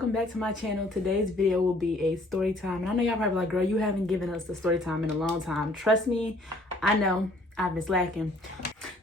welcome back to my channel. Today's video will be a story time. And I know y'all probably like, girl, you haven't given us the story time in a long time. Trust me, I know I've been slacking.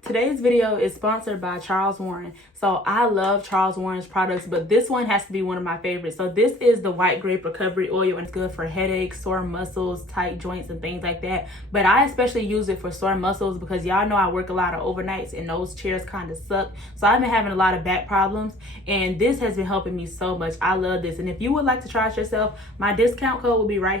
Today's video is sponsored by Charles Warren. So I love Charles Warren's products, but this one has to be one of my favorites. So this is the white grape recovery oil, and it's good for headaches, sore muscles, tight joints, and things like that. But I especially use it for sore muscles because y'all know I work a lot of overnights and those chairs kind of suck. So I've been having a lot of back problems, and this has been helping me so much. I love this. And if you would like to try it yourself, my discount code will be right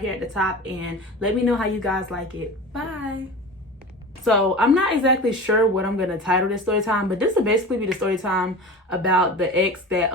here at the top, and let me know how you guys like it. Bye. So I'm not exactly sure what I'm gonna title this story time, but this will basically be the story time about the ex that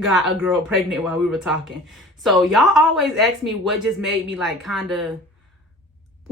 got a girl pregnant while we were talking. So y'all always ask me what just made me like kind of,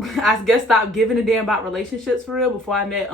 I guess, stop giving a damn about relationships for real before I met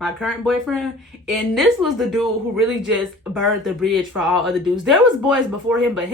my current boyfriend. And this was the dude who really just burned the bridge for all other dudes. There was boys before him, but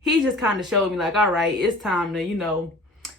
he just kind of showed me like, all right, it's time to, you know,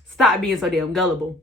stop being so damn gullible.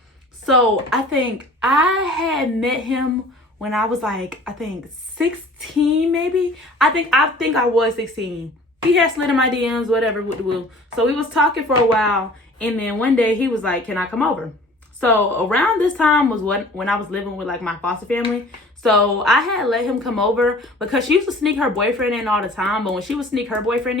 So I think I had met him when I was like, I think 16 maybe. I think I was 16. He had slid in my DMs, whatever with the woo. So we was talking for a while, and then one day he was like, can I come over? So around this time was when I was living with like my foster family. So I had let him come over because she used to sneak her boyfriend in all the time. But when she would sneak her boyfriend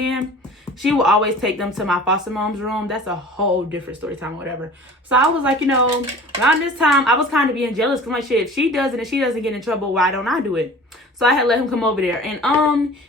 in, she would always take them to my foster mom's room. That's a whole different story time or whatever. So I was like, you know, around this time, I was kind of being jealous because like, shit, if she does it and she doesn't get in trouble, why don't I do it? So I had let him come over there. And,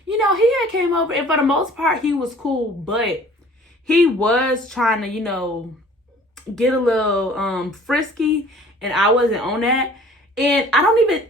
you know, he had came over, and for the most part, he was cool. But he was trying to, you know, get a little frisky, and I wasn't on that. And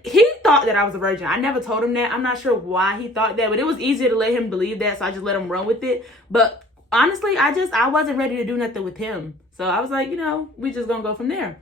he thought that I was a virgin. I never told him that. I'm not sure why he thought that, but it was easier to let him believe that, so I just let him run with it. But honestly, I wasn't ready to do nothing with him. So I was like, you know, we just gonna go from there.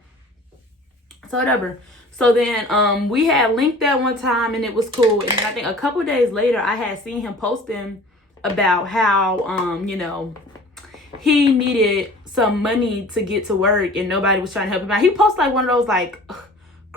So whatever. So then we had linked that one time, and it was cool. And then I think a couple days later, I had seen him posting about how you know, he needed some money to get to work and nobody was trying to help him out. He posted like one of those like,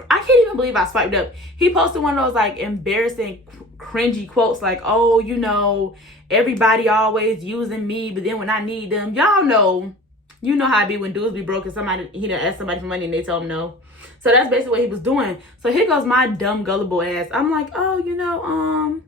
I can't even believe I swiped up. He posted one of those like embarrassing, cringy quotes like, oh, you know, everybody always using me, but then when I need them, y'all know, you know how it be when dudes be broke and somebody, he done ask somebody for money and they tell him no. So that's basically what he was doing. So here goes my dumb gullible ass. I'm like, oh, you know,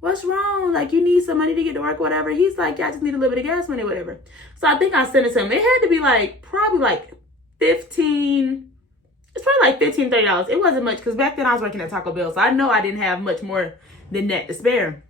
what's wrong? Like, you need some money to get to work or whatever. He's like, yeah, I just need a little bit of gas money or whatever. So I think I sent it to him. It had to be like, probably like $15. It's probably like $15, $30. It wasn't much because back then I was working at Taco Bell. So I know I didn't have much more than that to spare.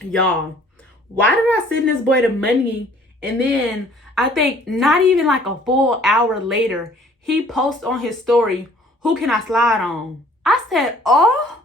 Y'all, why did I send this boy the money? And then I think not even like a full hour later, he posts on his story, who can I slide on? I said, oh,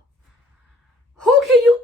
who can you?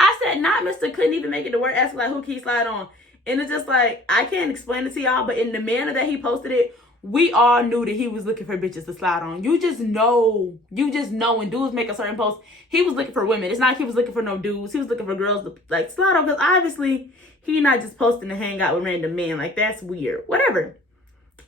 I said, not Mr. Couldn't even make it to work, asking like, who can he slide on? And it's just like, I can't explain it to y'all, but in the manner that he posted it, we all knew that he was looking for bitches to slide on. You just know when dudes make a certain post, he was looking for women. It's not like he was looking for no dudes. He was looking for girls to like slide on, because obviously he not just posting to hang out with random men. Like, that's weird. Whatever.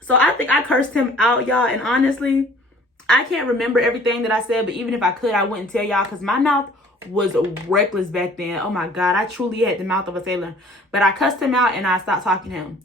So I think I cursed him out, y'all. And honestly, I can't remember everything that I said, but even if I could, I wouldn't tell y'all because my mouth was reckless back then. Oh my God, I truly had the mouth of a sailor. But I cussed him out and I stopped talking to him.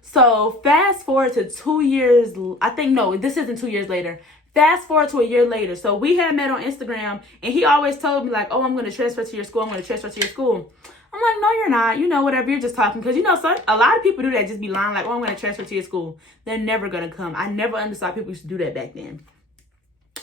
So fast forward to 2 years, I think, no, this isn't 2 years later. Fast forward to a year later. So we had met on Instagram, and he always told me like, oh, I'm going to transfer to your school. I'm going to transfer to your school. I'm like, no, you're not. You know, whatever. You're just talking. Because, you know, a lot of people do that, just be lying like, oh, I'm going to transfer to your school. They're never going to come. I never understood people used to do that back then.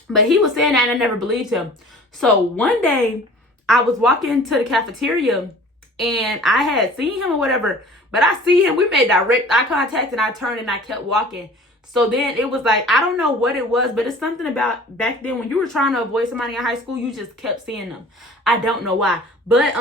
But he was saying that, and I never believed him. So one day, I was walking to the cafeteria, and I had seen him or whatever. But I see him. We made direct eye contact, and I turned, and I kept walking. So then it was like, I don't know what it was, but it's something about back then when you were trying to avoid somebody in high school, you just kept seeing them. I don't know why. But,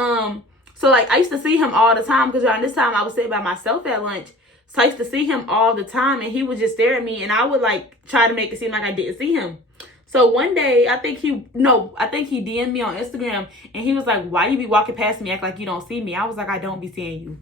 so like I used to see him all the time because around this time I was sitting by myself at lunch. So I used to see him all the time, and he would just stare at me, and I would like try to make it seem like I didn't see him. So one day, I think he DM'd me on Instagram, and he was like, why you be walking past me, act like you don't see me? I was like, I don't be seeing you.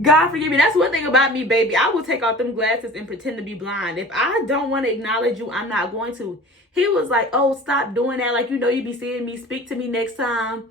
God forgive me. That's one thing about me, baby. I will take off them glasses and pretend to be blind. If I don't want to acknowledge you, I'm not going to. He was like, oh, stop doing that. Like, you know, you be seeing me. Speak to me next time.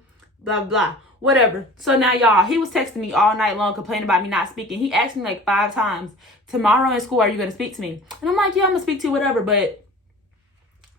blah, blah, whatever. So now, y'all, he was texting me all night long complaining about me not speaking. He asked me like 5 times, tomorrow in school, are you going to speak to me? And I'm like, yeah, I'm going to speak to you, whatever. But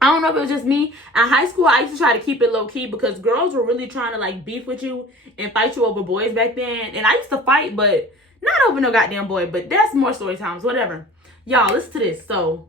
I don't know if it was just me. In high school, I used to try to keep it low key because girls were really trying to like beef with you and fight you over boys back then. And I used to fight, but not over no goddamn boy. But that's more story times, whatever. Y'all, listen to this. So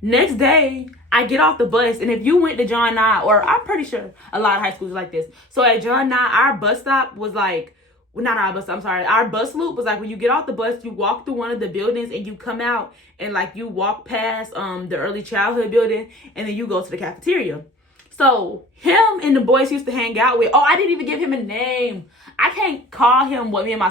next day, I get off the bus, and if you went to John Nye, or I'm pretty sure a lot of high schools are like this. So at John Nye, our bus stop was like, well, not our bus, I'm sorry. Our bus loop was like when you get off the bus, you walk through one of the buildings and you come out and like you walk past the early childhood building and then you go to the cafeteria. So him and the boys used to hang out with, oh, I didn't even give him a name. I can't call him what me and my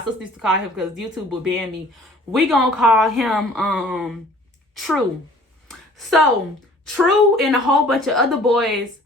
sister used to call him because YouTube will ban me. We gonna call him True. So True and a whole bunch of other boys,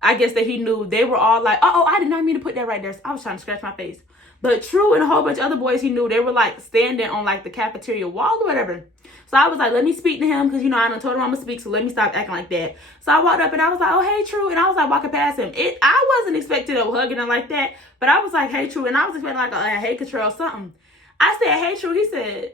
I guess that he knew, they were all like, oh, I did not mean to put that right there. So I was trying to scratch my face. But True and a whole bunch of other boys he knew, they were like standing on like the cafeteria wall or whatever. So I was like, let me speak to him because, you know, I done told him I'm going to speak, so let me stop acting like that. So I walked up and I was like, oh, hey, True. And I was like walking past him. I wasn't expecting a hugging him like that, but I was like, hey, True. And I was expecting like a hey, Control something. I said, hey, True. He said,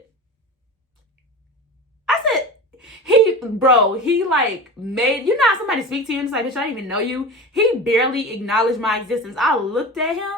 he like made, you know how somebody speak to you and it's like, bitch, I don't even know you. He barely acknowledged my existence. I looked at him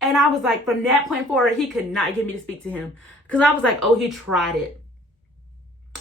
and I was like, from that point forward, he could not get me to speak to him. Because I was like, oh, he tried it.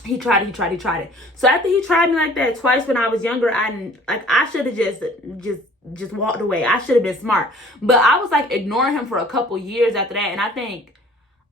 He tried it. So after he tried me like that twice when I was younger, I should have just walked away. I should have been smart. But I was like ignoring him for a couple years after that. And I think,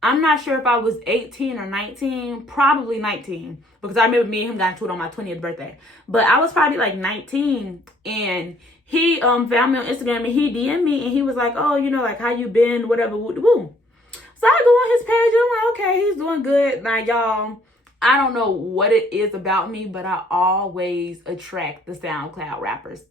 I'm not sure if I was 18 or 19, probably 19, because I remember me and him got into it on my 20th birthday. But I was probably like 19, and he found me on Instagram, and he DM'd me, and he was like, oh, you know, like, how you been, whatever, woo. So I go on his page, and I'm like, okay, he's doing good. Now, y'all, I don't know what it is about me, but I always attract the SoundCloud rappers.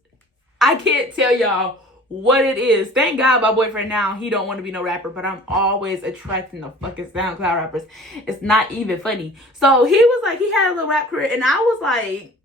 I can't tell y'all what it is. Thank God my boyfriend now, he don't want to be no rapper, but I'm always attracting the fucking SoundCloud rappers. It's not even funny. So he was like, he had a little rap career, and I was like,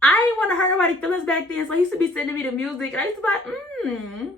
I didn't want to hurt nobody's feelings back then, so he used to be sending me the music, and I used to be like,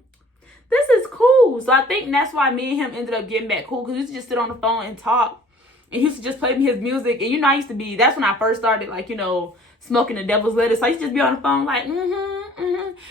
this is cool. So I think that's why me and him ended up getting back cool, because we used to just sit on the phone and talk, and he used to just play me his music, and you know, that's when I first started, like, you know, smoking the devil's lettuce. So I used to just be on the phone like,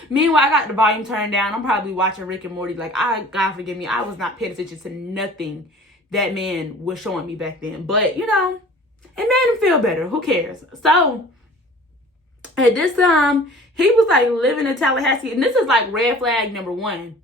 Meanwhile, I got the volume turned down. I'm probably watching Rick and Morty. Like, God forgive me, I was not paying attention to nothing that man was showing me back then. But, you know, it made him feel better. Who cares? So, at this time, he was like living in Tallahassee. And this is like red flag number 1.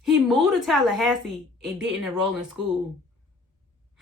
He moved to Tallahassee and didn't enroll in school.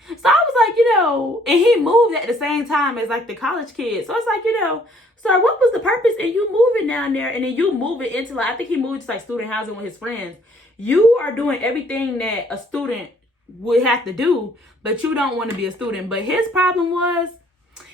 So I was like, you know, and he moved at the same time as like the college kids. So it's like, you know, sir, what was the purpose in you moving down there and then you moving into like, I think he moved to like student housing with his friends. You are doing everything that a student would have to do, but you don't want to be a student. But his problem was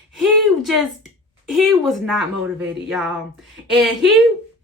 he was not motivated, y'all. And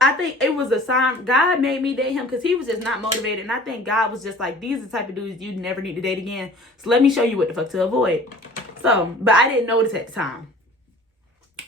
I think it was a sign. God made me date him because he was just not motivated. And I think God was just like, these are the type of dudes you never need to date again. So let me show you what the fuck to avoid. So, but I didn't notice at the time.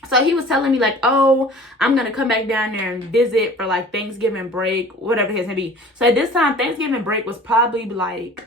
So he was telling me like, oh, I'm going to come back down there and visit for like Thanksgiving break, whatever the case may be. So at this time, Thanksgiving break was probably like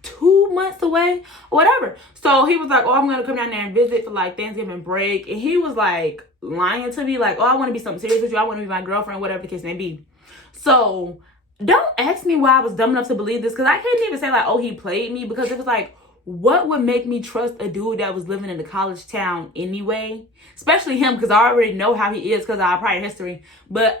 2 months away or whatever. So he was like, oh, I'm going to come down there and visit for like Thanksgiving break. And he was like lying to me like, oh, I want to be something serious with you. I want to be my girlfriend, whatever the case may be. So don't ask me why I was dumb enough to believe this, because I can't even say like, oh, he played me, because it was like, what would make me trust a dude that was living in a college town anyway? Especially him, because I already know how he is because of our prior history. But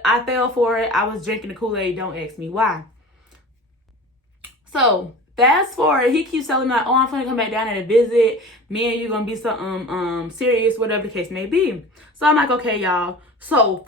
I fell for it. I was drinking the Kool-Aid. Don't ask me why. So fast forward, he keeps telling me like, oh, I'm gonna come back down there to visit. Me and you gonna be something serious, whatever the case may be. So I'm like, okay, y'all. So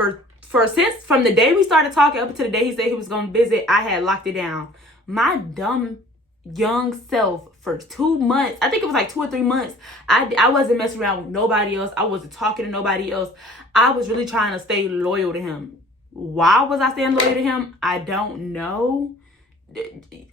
since from the day we started talking up to the day he said he was gonna visit, I had locked it down. My dumb young self for 2 months, I think it was like 2 or 3 months, I wasn't messing around with nobody else. I wasn't talking to nobody else. I was really trying to stay loyal to him. Why was I staying loyal to him? I don't know.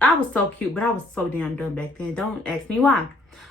I was so cute, but I was so damn dumb back then. Don't ask me why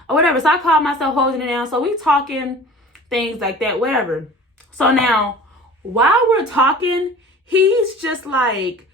or whatever. So I called myself holding it down. So we talking, things like that, whatever. So now while we're talking, he's just like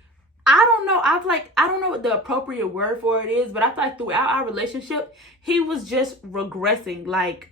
I don't know. I don't know what the appropriate word for it is, but I feel like throughout our relationship, he was just regressing. Like,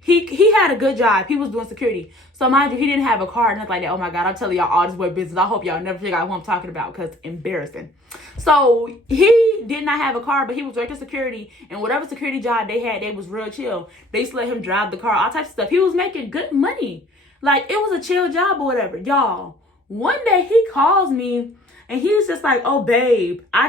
he had a good job. He was doing security. So mind you, he didn't have a car, nothing like that. Oh my God, I'm telling y'all all this word business. I hope y'all never figure out who I'm talking about because embarrassing. So he did not have a car, but he was working security, and whatever security job they had, they was real chill. They used to let him drive the car, all types of stuff. He was making good money. Like, it was a chill job or whatever. Y'all, one day he calls me and he was just like, oh babe, I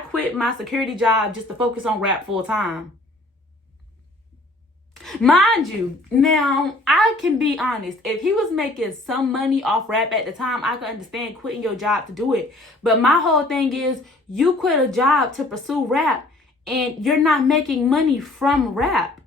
quit my security job just to focus on rap full time. Mind you, now I can be honest. If he was making some money off rap at the time, I could understand quitting your job to do it. But my whole thing is, you quit a job to pursue rap and you're not making money from rap.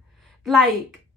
Like,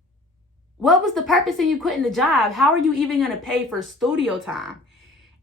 what was the purpose of you quitting the job? How are you even going to pay for studio time?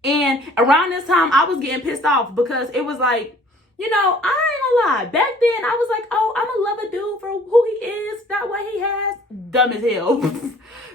And around this time, I was getting pissed off because it was like, you know, I ain't gonna lie. Back then, I was like, oh, I'm gonna love a dude for who he is, not what he has. Dumb as hell.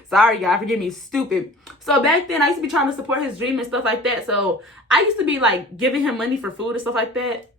Sorry, God, forgive me, stupid. So back then, I used to be trying to support his dream and stuff like that. So I used to be like giving him money for food and stuff like that.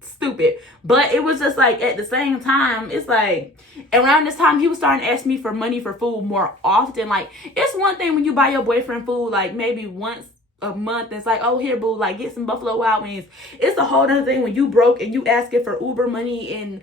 Stupid. But it was just like, at the same time, it's like around this time he was starting to ask me for money for food more often. Like, it's one thing when you buy your boyfriend food like maybe once a month. It's like, oh, here boo, like get some Buffalo Wild Wings. It's a whole other thing when you broke and you asking for Uber money and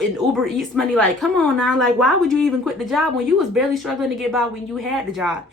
Uber Eats money. Like, come on now, like why would you even quit the job when you was barely struggling to get by when you had the job?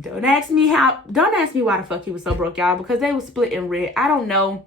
Don't ask me why the fuck he was so broke, y'all, because they was split in red. I don't know.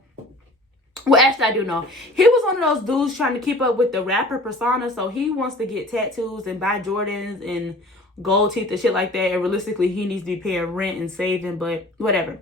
Well, actually, I do know. He was one of those dudes trying to keep up with the rapper persona. So he wants to get tattoos and buy Jordans and gold teeth and shit like that. And realistically, he needs to be paying rent and saving, but whatever.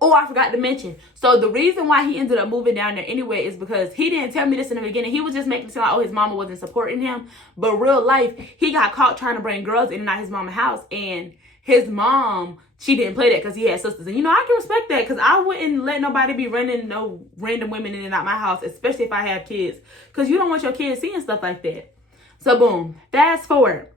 Oh, I forgot to mention. So the reason why he ended up moving down there anyway is because he didn't tell me this in the beginning. He was just making it sound like, oh, his mama wasn't supporting him. But real life, he got caught trying to bring girls in and out his mama's house. And his mom, she didn't play that because he had sisters. And, you know, I can respect that because I wouldn't let nobody be running no random women in and out my house, especially if I have kids, because you don't want your kids seeing stuff like that. So, boom. Fast forward.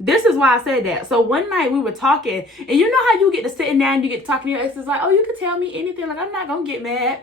This is why I said that. So, one night we were talking, and you know how you get to sitting down and you get to talking to your exes like, oh, you can tell me anything. Like, I'm not going to get mad.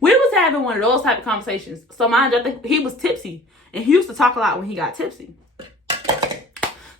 We was having one of those type of conversations. So, mind you, I think he was tipsy. And he used to talk a lot when he got tipsy.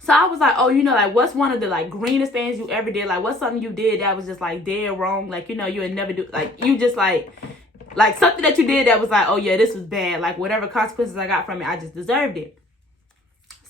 So I was like, oh, you know, like, what's one of the, like, greenest things you ever did? Like, what's something you did that was just, like, dead wrong? Like, you know, you would never do, like, you just, like something that you did that was like, oh, yeah, this was bad. Like, whatever consequences I got from it, I just deserved it.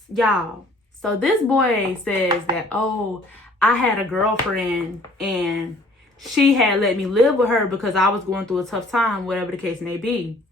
Y'all. So this boy says that, oh, I had a girlfriend and she had let me live with her because I was going through a tough time, whatever the case may be.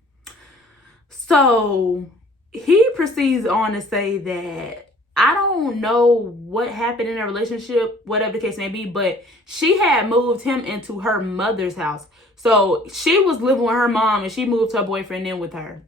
So he proceeds on to say that, I don't know what happened in their relationship, whatever the case may be, but she had moved him into her mother's house. So she was living with her mom and she moved her boyfriend in with her.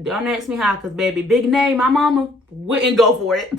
Don't ask me how, because baby, big name, my mama wouldn't go for it.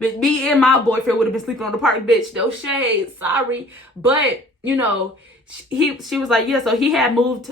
Me and my boyfriend would have been sleeping on the park, bitch. No shade, sorry. But, you know, she was like, yeah, so she had moved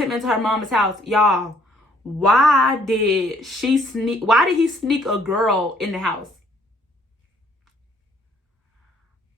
him into her mama's house. Y'all, why did he sneak a girl in the house?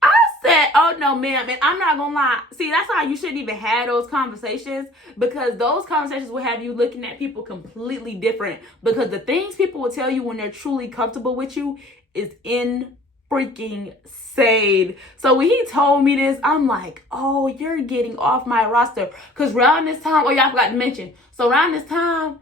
I said, oh no, ma'am, and I'm not gonna lie. See, that's why you shouldn't even have those conversations, because those conversations will have you looking at people completely different, because the things people will tell you when they're truly comfortable with you is in freaking insane. So when he told me this, I'm like, oh, you're getting off my roster. Because around this time, oh, y'all forgot to mention. So around this time,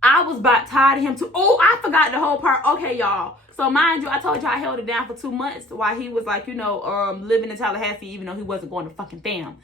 I was about tired of him too. Oh, I forgot the whole part. Okay, y'all. So mind you, I told you I held it down for 2 months while he was like, you know, living in Tallahassee, even though he wasn't going to fucking fam.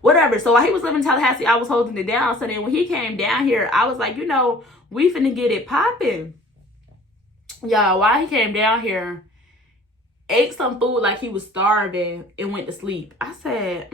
Whatever. So while he was living in Tallahassee, I was holding it down. So then when he came down here, I was like, you know, we finna get it popping. Y'all, while he came down here, ate some food like he was starving and went to sleep. I said,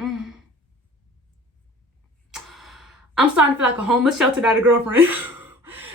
I'm starting to feel like a homeless shelter, not a girlfriend.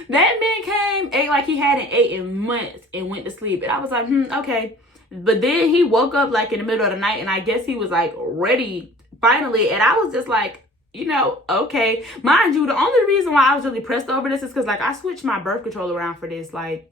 That man came, ate like he hadn't ate in months and went to sleep. And I was like, okay. But then he woke up like in the middle of the night and I guess he was like ready finally. And I was just like, you know, okay. Mind you, the only reason why I was really pressed over this is because like I switched my birth control around for this. Like,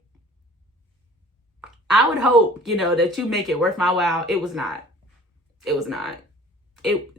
I would hope, you know, that you make it worth my while. It was not. It was not. It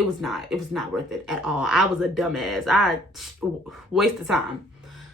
it was not worth it at all. I was a dumbass. I wasted time.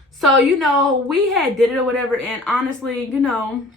So, you know, we had did it or whatever, and honestly, you know,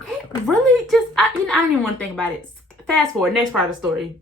it really just, I don't even want to think about it. Fast forward, next part of the story.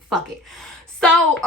Fuck it. So,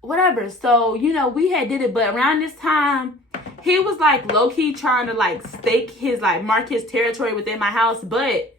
whatever. So, you know, we had did it, but around this time, he was like low-key trying to like stake his, like mark his territory within my house, but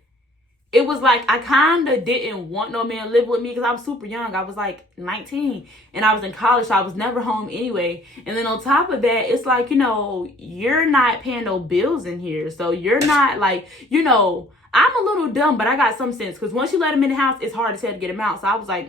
it was like I kind of didn't want no man to live with me because I was super young. I was like 19 and I was in college, so I was never home anyway. And then on top of that, it's like, you know, you're not paying no bills in here. So you're not like, you know, I'm a little dumb, but I got some sense because once you let him in the house, it's hard as hell to get him out. So I was like,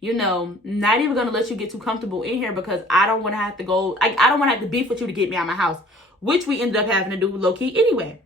you know, not even going to let you get too comfortable in here because I don't want to have to go, I don't want to have to beef with you to get me out of my house, which we ended up having to do low-key anyway.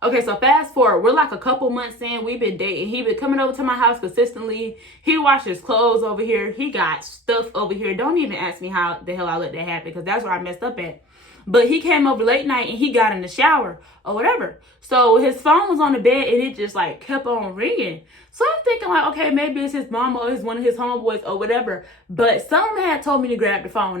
Okay, so fast forward, we're like a couple months in, we've been dating. He been coming over to my house consistently. He washed his clothes over here. He got stuff over here. Don't even ask me how the hell I let that happen because that's where I messed up at. But he came over late night and he got in the shower or whatever. So his phone was on the bed and it just like kept on ringing. So I'm thinking like, okay, maybe it's his mama or it's one of his homeboys or whatever. But someone had told me to grab the phone.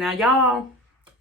Now, y'all,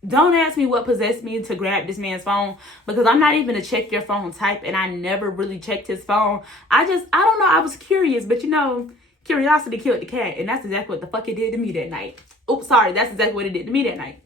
don't ask me what possessed me to grab this man's phone because I'm not even a check your phone type and I never really checked his phone. I don't know. I was curious, but you know, curiosity killed the cat. And that's exactly what the fuck it did to me that night. Oops, sorry. That's exactly what it did to me that night.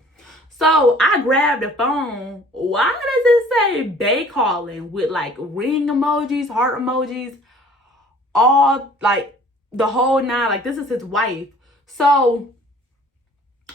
So I grabbed the phone. Why does it say Bay calling with like ring emojis, heart emojis, all like the whole nine? Like this is his wife. So,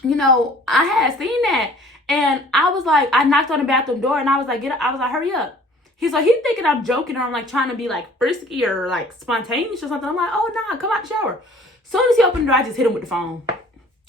you know, I had seen that. And I was like, I knocked on the bathroom door and I was like, hurry up. He's thinking I'm joking or I'm like trying to be like frisky or like spontaneous or something. I'm like, oh nah, come out the shower. Soon as he opened the door, I just hit him with the phone.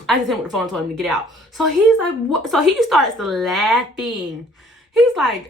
And told him to get out. So he's like, what? So he starts laughing. He's like,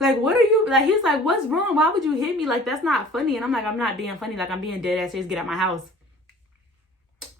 like, what are you, like, he's like, what's wrong? Why would you hit me? Like, that's not funny. And I'm like, I'm not being funny. Like, I'm being dead ass serious. Get out my house.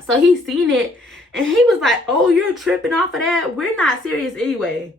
So he seen it and he was like, oh, you're tripping off of that? We're not serious anyway.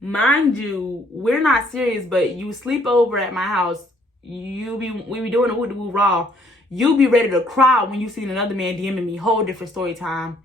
Mind you, we're not serious, but you sleep over at my house. We be doing a woo-woo raw. You be ready to cry when you see another man DMing me. Whole different story time.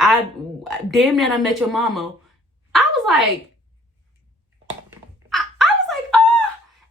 I damn near I met your mama. I was like,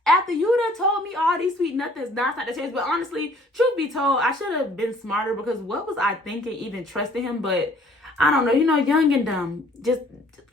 after you done told me all these sweet nothings, not the chance. But honestly, truth be told, I should have been smarter because what was I thinking even trusting him? But I don't know, you know, young and dumb. Just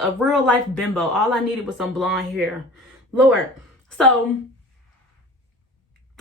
a real life bimbo. All I needed was some blonde hair. Lord. So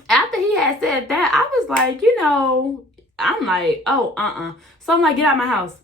after he had said that, I was like, you know, I'm like, oh, So I'm like, get out my house.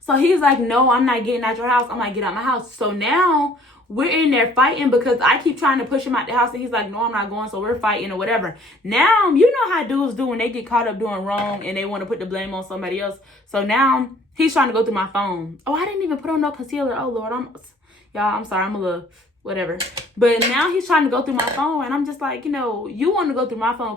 So he's like, no, I'm not getting out your house. I'm like, get out my house. So now we're in there fighting because I keep trying to push him out the house and he's like, no, I'm not going. So we're fighting or whatever. Now, you know how dudes do when they get caught up doing wrong and they want to put the blame on somebody else. So now he's trying to go through my phone. Oh, I didn't even put on no concealer. Oh, Lord, I'm sorry. I'm a little whatever. But now he's trying to go through my phone and I'm just like, you know, you want to go through my phone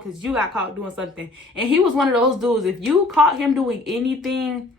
because you got caught doing something. And he was one of those dudes. If you caught him doing anything,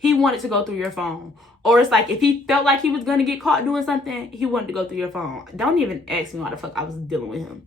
he wanted to go through your phone. Or it's like if he felt like he was going to get caught doing something, he wanted to go through your phone. Don't even ask me why the fuck I was dealing with him.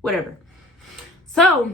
Whatever. So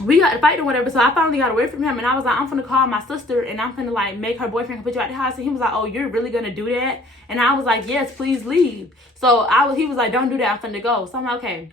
we got to fight or whatever. So I finally got away from him and I was like, I'm going to call my sister and I'm going to like make her boyfriend put you out the house. And he was like, oh, you're really going to do that? And I was like, yes, please leave. So he was like, don't do that. I'm finna go. So I'm like, okay.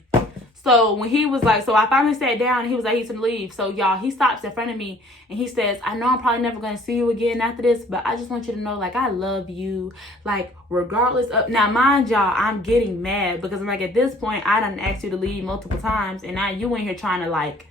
So when he was like, so I finally sat down and he was like, he's gonna leave. So y'all, he stops in front of me and he says, I know I'm probably never gonna see you again after this, but I just want you to know, like, I love you. Like, regardless of, now mind y'all, I'm getting mad because I'm like, at this point, I done asked you to leave multiple times and now you in here trying to like,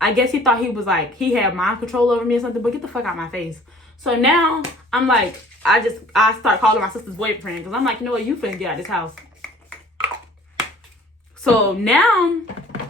I guess he thought he was like, he had mind control over me or something, but get the fuck out my face. So now I'm like, I start calling my sister's boyfriend because I'm like, you know what, you finna get out of this house. So now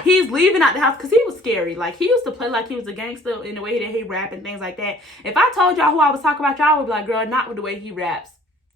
he's leaving out the house because he was scary. Like, he used to play like he was a gangster in the way that he rap and things like that. If I told y'all who I was talking about, y'all would be like, girl, not with the way he raps.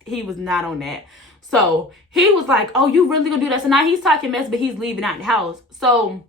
He was not on that. So he was like, oh, you really gonna do that? So now he's talking mess, but he's leaving out the house. So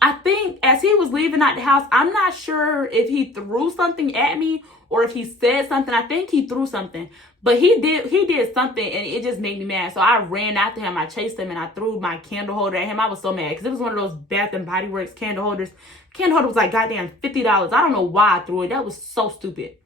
I think as he was leaving out the house, I'm not sure if he threw something at me or if he said something. I think he threw something, but he did something, and it just made me mad. So I ran after him. I chased him, and I threw my candle holder at him. I was so mad because it was one of those Bath and Body Works candle holders. Candle holder was like goddamn $50. I don't know why I threw it. That was so stupid.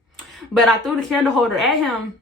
But I threw the candle holder at him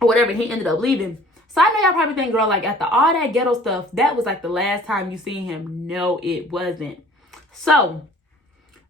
or whatever, and he ended up leaving. So I know y'all probably think, girl, like after all that ghetto stuff, that was like the last time you seen him. No, it wasn't. So,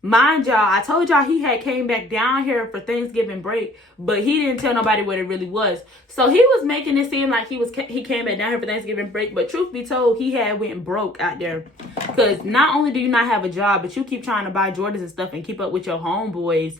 mind y'all, I told y'all he had came back down here for Thanksgiving break, but he didn't tell nobody what it really was. So he was making it seem like he came back down here for Thanksgiving break, but truth be told, he had went broke out there. Because not only do you not have a job, but you keep trying to buy Jordans and stuff and keep up with your homeboys,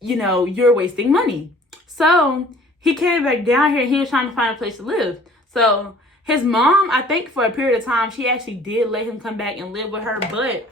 you know, you're wasting money. So he came back down here and he was trying to find a place to live. So his mom, I think for a period of time, she actually did let him come back and live with her. But,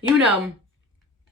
you know,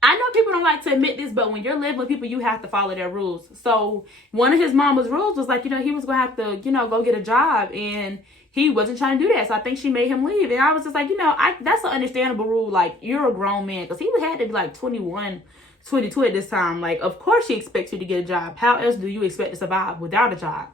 I know people don't like to admit this, but when you're living with people, you have to follow their rules. So one of his mama's rules was like, you know, he was going to have to, you know, go get a job. And he wasn't trying to do that. So I think she made him leave. And I was just like, you know, that's an understandable rule. Like, you're a grown man. Because he had to be like 21, 22 at this time. Like, of course she expects you to get a job. How else do you expect to survive without a job?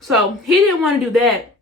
So he didn't want to do that.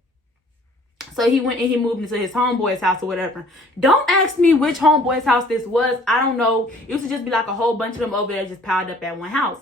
So he went and he moved into his homeboy's house or whatever. Don't ask me which homeboy's house this was. I don't know. It used to just be like a whole bunch of them over there just piled up at one house.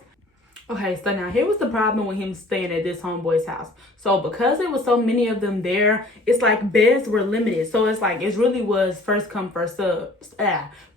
Okay, so now here was the problem with him staying at this homeboy's house. So because there was so many of them there, it's like beds were limited. So it's like, it really was first come, first serve.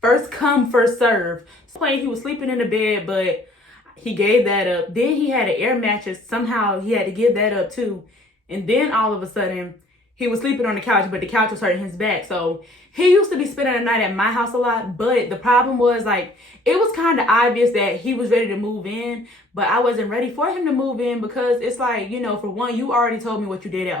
First come, first serve. So he was sleeping in the bed, but he gave that up. Then he had an air mattress. Somehow he had to give that up too. And then all of a sudden, he was sleeping on the couch, but the couch was hurting his back. So he used to be spending the night at my house a lot. But the problem was, like, it was kind of obvious that he was ready to move in. But I wasn't ready for him to move in because it's like, you know, for one, you already told me what you did at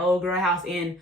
old girl house. And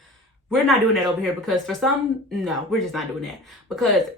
we're not doing that over here because for some, no, we're just not doing that. Because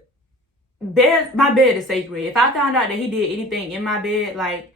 my bed is sacred. If I found out that he did anything in my bed, like,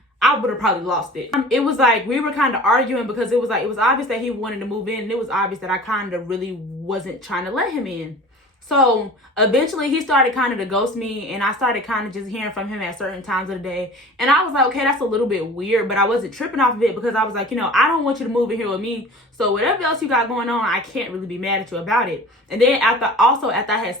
I would have probably lost it. It was like we were kind of arguing because it was obvious that he wanted to move in, and it was obvious that I kind of really wasn't trying to let him in. So eventually he started kind of to ghost me, and I started kind of just hearing from him at certain times of the day. And I was like, okay, that's a little bit weird, but I wasn't tripping off of it because I was like, you know, I don't want you to move in here with me. So whatever else you got going on, I can't really be mad at you about it. And then after I had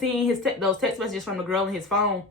seen those text messages from the girl in his phone,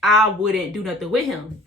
I wouldn't do nothing with him.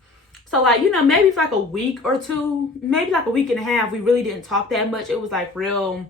So, like, you know, maybe for like a week or two, maybe like a week and a half, we really didn't talk that much. It was like real,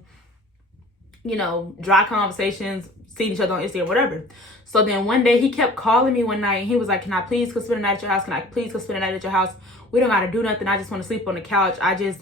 you know, dry conversations, seeing each other on Instagram, whatever. So then one day he kept calling me one night and he was like, can I please come spend the night at your house? Can I please come spend the night at your house? We don't got to do nothing. I just want to sleep on the couch. I just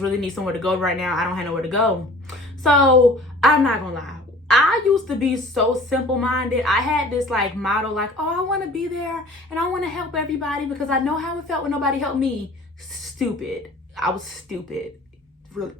really need somewhere to go right now. I don't have nowhere to go. So I'm not going to lie. I used to be so simple-minded. I had this like motto like, oh, I want to be there and I want to help everybody because I know how it felt when nobody helped me. Stupid. I was stupid. Really.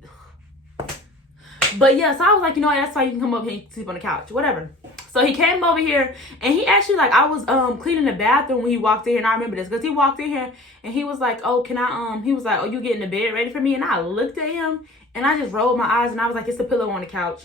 But yeah, so I was like, you know what, that's why you can come over here and sleep on the couch, whatever. So he came over here and he actually, like, I was cleaning the bathroom when he walked in here, and I remember this because he walked in here and he was like, oh, can I, he was like, oh, you getting the bed ready for me? And I looked at him and I just rolled my eyes and I was like, it's a pillow on the couch.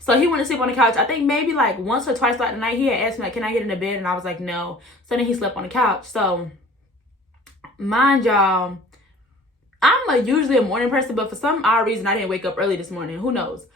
So he went to sleep on the couch. I think maybe like once or twice throughout the night, he had asked me, like, can I get in the bed? And I was like, no. So then he slept on the couch. So mind y'all, I'm usually a morning person, but for some odd reason, I didn't wake up early this morning. Who knows?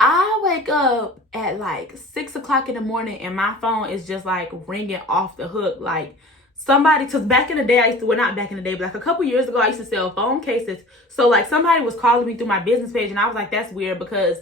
I wake up at like 6 o'clock in the morning and my phone is just like ringing off the hook. Like somebody, because back in the day, not back in the day, but like a couple years ago, I used to sell phone cases. So like somebody was calling me through my business page and I was like, that's weird because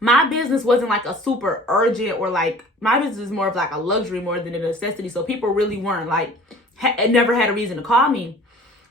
my business wasn't like a super urgent or like, my business is more of like a luxury more than a necessity. So people really weren't like, never had a reason to call me.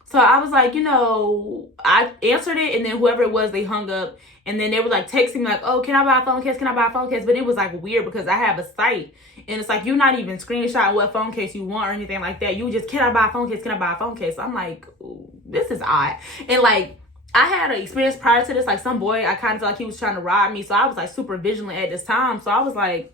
So I was like, you know, I answered it and then whoever it was, they hung up. And then they were like texting me like, oh, can I buy a phone case? Can I buy a phone case? But it was like weird because I have a site and it's like, you're not even screenshotting what phone case you want or anything like that. You just, can I buy a phone case? Can I buy a phone case? So I'm like, ooh, this is odd. And like, I had an experience prior to this, like some boy, I kind of felt like he was trying to rob me. So I was like super vigilant at this time. So I was like,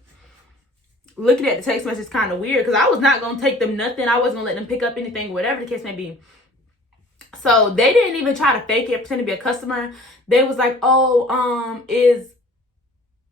looking at the text message kind of weird because I was not going to take them nothing. I wasn't going to let them pick up anything, whatever the case may be. So they didn't even try to fake it, pretend to be a customer. They was like, oh, is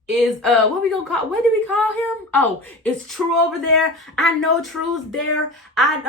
is what do we call him? Oh, it's True over there. I know True's there. I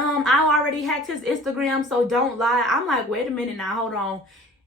already hacked his Instagram, so don't lie. I'm like, wait a minute now, hold on.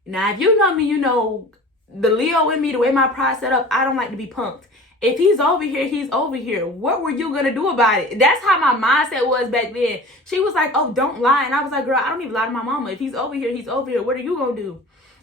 Now if you know me, you know the Leo in me, the way my pride set up, I don't like to be punked. If he's over here, he's over here. What were you gonna do about it? That's how my mindset was back then. She was like, oh, don't lie. And I was like, girl, I don't even lie to my mama. If he's over here, he's over here. What are you gonna do?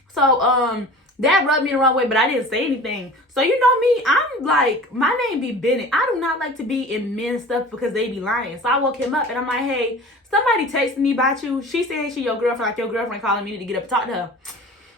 So that rubbed me the wrong way, but I didn't say anything. So you know me, I'm like, my name be Bennett. I do not like to be in men's stuff because they be lying. So I woke him up and I'm like, hey, somebody texted me about you. She said she your girlfriend, like your girlfriend calling me, you need to get up and talk to her.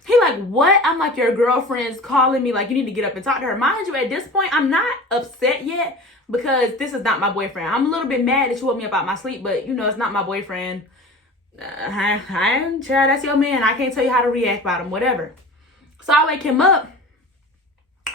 He like, what? I'm like, your girlfriend's calling me, like, you need to get up and talk to her. Mind you, at this point, I'm not upset yet because this is not my boyfriend. I'm a little bit mad that you woke me up out my sleep, but, you know, it's not my boyfriend. Child, that's your man. I can't tell you how to react about him, whatever. So I wake him up.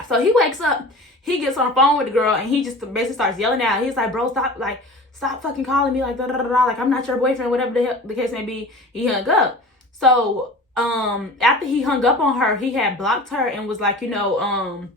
So he wakes up. He gets on the phone with the girl, and he just basically starts yelling out. He's like, bro, stop fucking calling me, like, da da da da. Like, I'm not your boyfriend, whatever the hell the case may be. He hung up. So after he hung up on her, he had blocked her and was like, you know,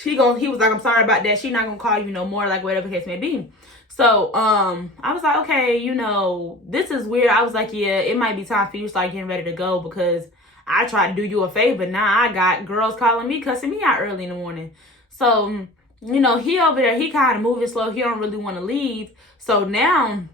he was like, I'm sorry about that. She not gonna call you no more, like whatever the case may be. So I was like, okay, you know, this is weird. I was like, yeah, it might be time for you to start getting ready to go because I tried to do you a favor. Now I got girls calling me, cussing me out early in the morning. So, you know, he over there, he kind of moving slow. He don't really want to leave. So now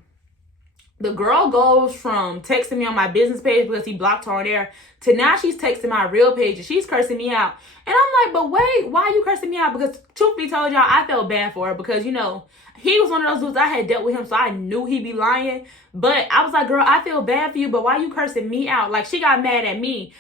the girl goes from texting me on my business page because he blocked her on there to now she's texting my real page and she's cursing me out. And I'm like, but wait, why are you cursing me out? Because truth be told, y'all, I felt bad for her because, you know, he was one of those dudes. I had dealt with him, so I knew he'd be lying. But I was like, girl, I feel bad for you, but why you cursing me out? Like, she got mad at me.